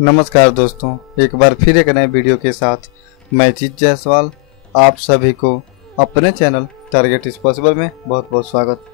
नमस्कार दोस्तों, एक बार फिर एक नए वीडियो के साथ मैं जीत जायसवाल आप सभी को अपने चैनल टारगेट इज पॉसिबल में बहुत बहुत स्वागत।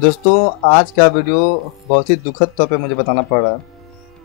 दोस्तों, आज का वीडियो बहुत ही दुखद तौर पे मुझे बताना पड़ रहा है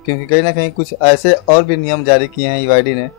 क्योंकि कहीं ना कहीं कुछ ऐसे और भी नियम जारी किए हैं यूआईडी ने,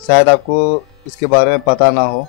शायद आपको इसके बारे में पता ना हो।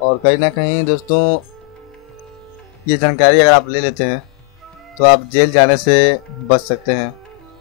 और कहीं ना कहीं दोस्तों, ये जानकारी अगर आप ले लेते हैं तो आप जेल जाने से बच सकते हैं।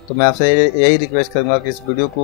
तो मैं आपसे यही रिक्वेस्ट करूंगा कि इस वीडियो को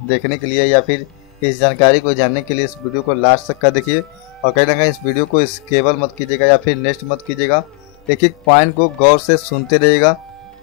देखने के लिए या फिर इस जानकारी को जानने के लिए इस वीडियो को लास्ट तक का देखिए और कहीं ना कहीं इस वीडियो को स्किप मत कीजिएगा या फिर नेक्स्ट मत कीजिएगा। एक एक पॉइंट को गौर से सुनते रहिएगा।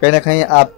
कहीं ना कहीं आप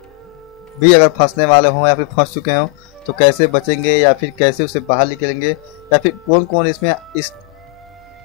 भी अगर फंसने वाले हों या फिर फंस चुके हों तो कैसे बचेंगे या फिर कैसे उसे बाहर निकलेंगे या फिर कौन कौन इसमें इस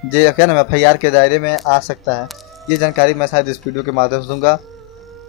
क्या नाम FIR के दायरे में आ सकता है, ये जानकारी मैं शायद इस वीडियो के माध्यम से दूंगा।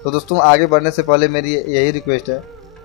तो दोस्तों, आगे बढ़ने से पहले मेरी यही रिक्वेस्ट है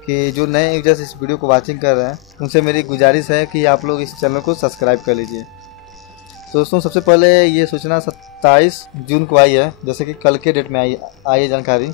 कि जो नए यूजर्स इस वीडियो को वाचिंग कर रहे हैं उनसे मेरी गुजारिश है कि आप लोग इस चैनल को सब्सक्राइब कर लीजिए। तो दोस्तों, सबसे पहले ये सूचना 27 जून को आई है, जैसे कि कल के डेट में आई जानकारी।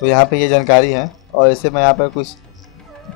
तो यहाँ पे ये जानकारी है और इसे मैं यहाँ पर कुछ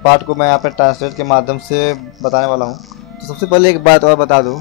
पार्ट को मैं यहाँ पर ट्रांसलेट के माध्यम से बताने वाला हूँ। तो सबसे पहले एक बात और बता दूँ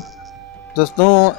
दोस्तों,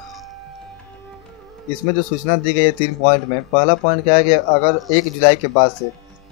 इसमें जो सूचना दी गई है 3 पॉइंट में, पहला पॉइंट क्या है कि अगर 1 जुलाई के बाद से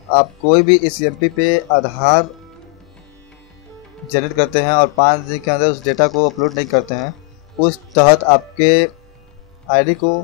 आप कोई भी इस MP पे आधार जनरेट करते हैं और 5 दिन के अंदर उस डेटा को अपलोड नहीं करते हैं, उस तहत आपके ID को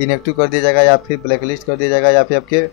इनएक्टिव कर दिया जाएगा या फिर ब्लैकलिस्ट कर दिया जाएगा या फिर आपके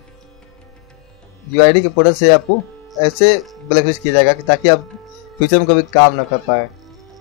UID के पोर्टल से आपको ऐसे ब्लैकलिस्ट किया जाएगा कि ताकि आप फ्यूचर में कभी काम ना कर पाए,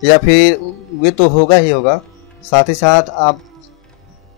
या फिर वे तो होगा ही होगा, साथ ही साथ आप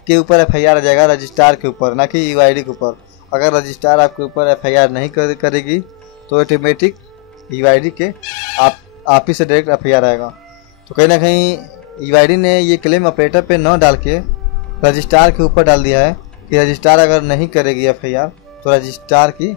के ऊपर FIR आ जाएगा रजिस्ट्रार के ऊपर, ना कि UID के ऊपर। अगर रजिस्ट्रार आपके ऊपर FIR नहीं करेगी तो ऑटोमेटिक UID के आप ही से डायरेक्ट FIR आएगा। तो कहीं ना कहीं UID ने ये क्लेम ऑपरेटर पे न डाल के रजिस्ट्रार के ऊपर डाल दिया है कि रजिस्ट्रार अगर नहीं करेगी FIR तो रजिस्ट्रार की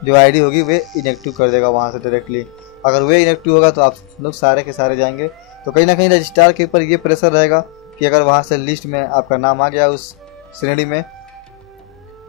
जो ID होगी वे इनएक्टिव कर देगा वहाँ से डायरेक्टली। अगर वे इनएक्टिव होगा तो आप लोग सारे के सारे जाएंगे। तो कहीं ना कहीं रजिस्ट्रार के ऊपर ये प्रेशर रहेगा कि अगर वहाँ से लिस्ट में आपका नाम आ गया उस श्रेणी में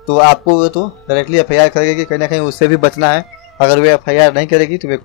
तो आपको वो तो डायरेक्टली FIR करेगी। कहीं ना कहीं उससे भी बचना है। अगर वे FIR नहीं करेगी तो वे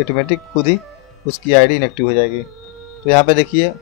ऑटोमेटिक खुद ही उसकी ID इनएक्टिव हो जाएगी। तो यहाँ पे देखिए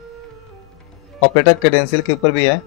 ऑपरेटर क्रेडेंशियल के ऊपर भी है।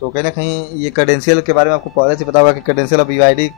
तो कहीं ना कहीं ये क्रेडेंशियल के बारे में आपको पहले से पता होगा कि क्रेडेंशियल अब UID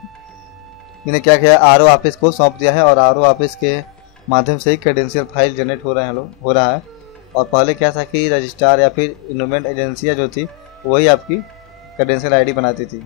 ने क्या किया, RO ऑफिस को सौंप दिया है और RO ऑफिस के माध्यम से ही क्रेडेंशियल फाइल जनरेट हो रहा है। और पहले क्या था कि रजिस्ट्रार या फिर इन्वेस्टमेंट एजेंसियाँ जो थी वही आपकी क्रेडेंशियल ID बनाती थी।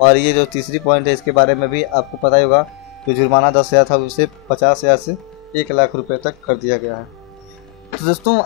और ये जो तीसरी पॉइंट है इसके बारे में भी आपको पता ही होगा, जो जुर्माना 10,000 था उसे 50,000 से 1 लाख रुपए तक कर दिया गया है। तो दोस्तों,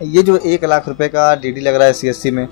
ये जो 1 लाख रुपए का DD लग रहा है CSC में,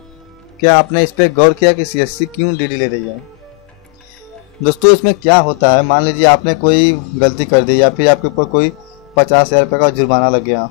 क्या आपने इस पर गौर किया कि CSC क्यों DD ले रही है? दोस्तों, इसमें क्या होता है, मान लीजिए आपने कोई गलती कर दी या फिर आपके ऊपर कोई 50,000 रुपये का जुर्माना लग गया,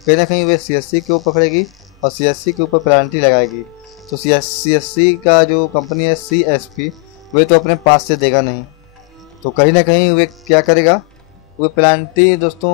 कहीं ना कहीं वे CSC को पकड़ेगी और CSC के ऊपर पेनल्टी लगाएगी। तो CSC का जो कंपनी है CSP, वे तो अपने पास से देगा नहीं, तो कहीं ना कहीं वे क्या करेगा, वो पेनल्टी दोस्तों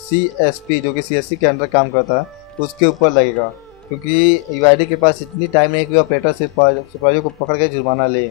CSP जो कि CSC के अंडर काम करता है उसके ऊपर लगेगा, क्योंकि UID के पास इतनी टाइम नहीं कि ऑपरेटर सुपरवाइजर को पकड़ के जुर्माना ले।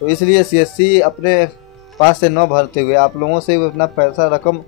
तो इसलिए CSC अपने पास से न भरते हुए आप लोगों से अपना पैसा रकम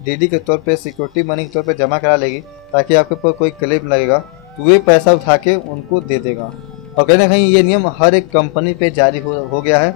DD के तौर पे, सिक्योरिटी मनी के तौर पे जमा करा लेगी, ताकि आपके ऊपर कोई क्लेम लगेगा तो वे पैसा उठा के उनको दे देगा। और कहीं ना कहीं ये नियम हर एक कंपनी पे जारी हो गया है।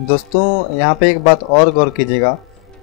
दोस्तों, यहाँ पे एक बात और गौर कीजिएगा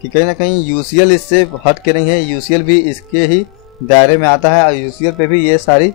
कि कहीं ना कहीं UCL इससे हट के नहीं है, UCL भी इसके ही दायरे में आता है और UCL पे भी ये सारी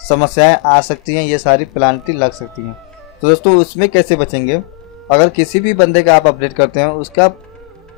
समस्याएं आ सकती हैं, ये सारी पेनल्टी लग सकती हैं। तो दोस्तों, उसमें कैसे बचेंगे? अगर किसी भी बंदे का आप अपडेट करते हैं, उसका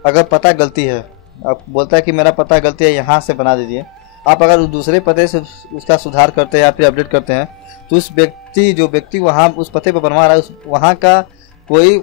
अगर पता गलती है, आप बोलता है कि मेरा पता गलती है यहाँ से बना दीजिए, आप अगर दूसरे पते से उसका सुधार करते हैं या फिर अपडेट करते हैं तो उस जो व्यक्ति वहाँ उस पते पर बनवा रहा है, वहाँ का कोई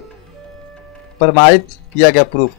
प्रमाणित किया गया प्रूफ,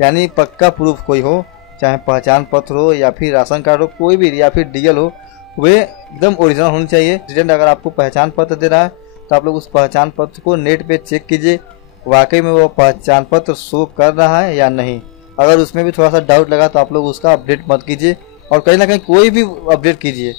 यानी पक्का प्रूफ कोई हो, चाहे पहचान पत्र हो या फिर राशन कार्ड हो, कोई भी, या फिर DL हो, वे एकदम ओरिजिनल होनी चाहिए। एजेंट अगर आपको पहचान पत्र दे रहा है तो आप लोग उस पहचान पत्र को नेट पे चेक कीजिए, वाकई में वो पहचान पत्र शो कर रहा है या नहीं। अगर उसमें भी थोड़ा सा डाउट लगा तो आप लोग उसका अपडेट मत कीजिए, और कहीं ना कहीं कोई भी अपडेट कीजिए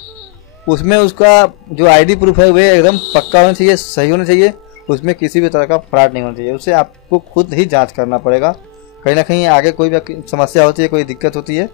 उसमें उसका जो ID प्रूफ है वे एकदम पक्का होना चाहिए, सही होना चाहिए, उसमें किसी भी तरह का फ्रॉड नहीं होना चाहिए। उसे आपको खुद ही जांच करना पड़ेगा। कहीं ना कहीं आगे कोई भी समस्या होती है, कोई दिक्कत होती है,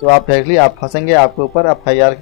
तो आप डायरेक्टली आप फंसेंगे, आपके ऊपर FIR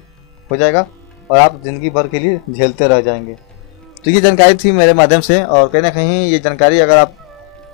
हो जाएगा और आप ज़िंदगी भर के लिए झेलते रह जाएंगे। तो ये जानकारी थी मेरे माध्यम से, और कहीं ना कहीं ये जानकारी अगर आप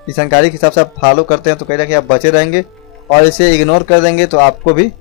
इस जानकारी के हिसाब से आप फॉलो करते हैं तो कहीं ना कहीं आप बचे रहेंगे, और इसे इग्नोर कर देंगे तो आपको भी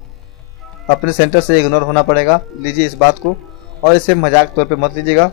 अपने सेंटर से इग्नोर होना पड़ेगा। लीजिए इस बात को, और इसे मजाक तौर पे मत लीजिएगा,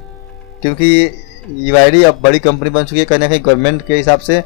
क्योंकि UID अब बड़ी कंपनी बन चुकी है, कहीं ना कहीं गवर्नमेंट के हिसाब से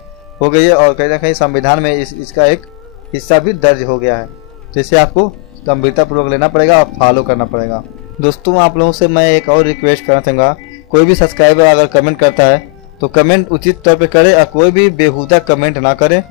हो गई है, और कहीं ना कहीं संविधान में इसका एक हिस्सा भी दर्ज हो गया है। तो इसे आपको गंभीरतापूर्वक लेना पड़ेगा और फॉलो करना पड़ेगा। दोस्तों आप लोगों से मैं एक और रिक्वेस्ट करना चाहूँगा, कोई भी सब्सक्राइबर अगर कमेंट करता है तो कमेंट उचित तौर पे करे, और कोई भी बेहुदा कमेंट ना करे।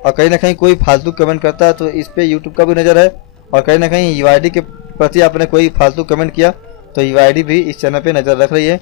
और कहीं ना कहीं कोई फालतू कमेंट करता है तो इस पे यूट्यूब का भी नज़र है, और कहीं ना कहीं UID के प्रति आपने कोई फालतू कमेंट किया तो UID भी इस चैनल पे नज़र रख रही है।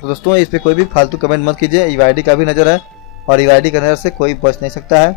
तो दोस्तों इस पे कोई भी फालतू कमेंट मत कीजिए, UID का भी नज़र है, और UID की नज़र से कोई बच नहीं सकता है।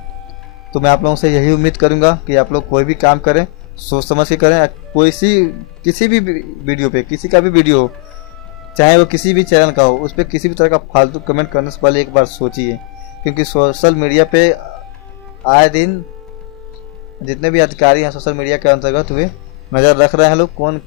तो मैं आप लोगों से यही उम्मीद करूँगा कि आप लोग कोई भी काम करें सोच समझ के करें। किसी भी वीडियो पे, किसी का भी वीडियो हो, चाहे वो किसी भी चैनल का हो, उस पर किसी भी तरह का फालतू कमेंट करने से पहले एक बार सोचिए, क्योंकि सोशल मीडिया पे आए दिन जितने भी अधिकारी हैं सोशल मीडिया के अंतर्गत हुए नज़र रख रहे हैं लोग, कौन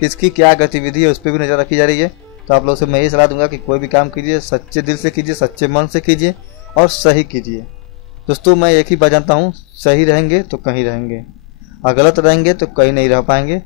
किसकी क्या गतिविधि है उस पर भी नज़र रखी जा रही है। तो आप लोगों से मैं यही सलाह दूंगा कि कोई भी काम कीजिए सच्चे दिल से कीजिए, सच्चे मन से कीजिए और सही कीजिए। दोस्तों मैं एक ही बात जानता हूँ, सही रहेंगे तो कहीं रहेंगे, और गलत रहेंगे तो कहीं नहीं रह पाएंगे।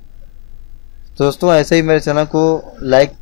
तो दोस्तों ऐसे ही मेरे चैनल को लाइक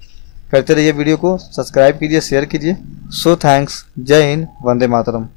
करते रहिए, वीडियो को सब्सक्राइब कीजिए, शेयर कीजिए। सो थैंक्स, जय हिंद, वंदे मातरम।